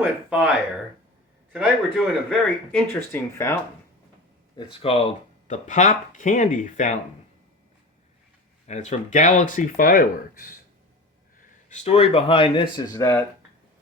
with fire. Tonight we're doing a very interesting fountain. It's called the Pop Candy Fountain. And it's from Galaxy Fireworks. Story behind this is that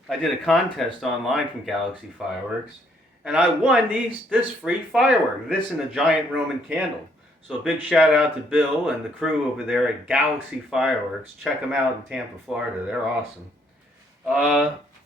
I did a contest online from Galaxy Fireworks, and I won this free firework, this and a giant Roman candle. So a big shout out to Bill and the crew over there at Galaxy Fireworks. Check them out in Tampa, Florida. They're awesome.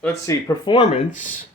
Let's see. Performance.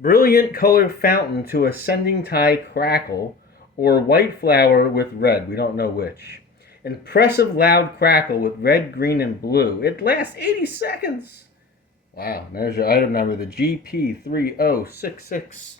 Brilliant color fountain to ascending tide crackle, or white flower with red. We don't know which. Impressive loud crackle with red, green, and blue. It lasts 80 seconds. Wow. There's your item number, the GP3066. So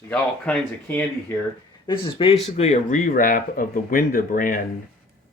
you got all kinds of candy here. This is basically a rewrap of the Winda brand.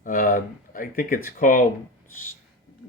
I think it's called,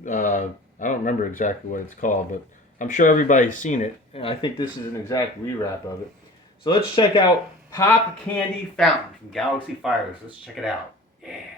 I don't remember exactly what it's called, but I'm sure everybody's seen it. And I think this is an exact rewrap of it. So let's check out Pop Candy Fountain from Galaxy Fireworks. Let's check it out. Yeah.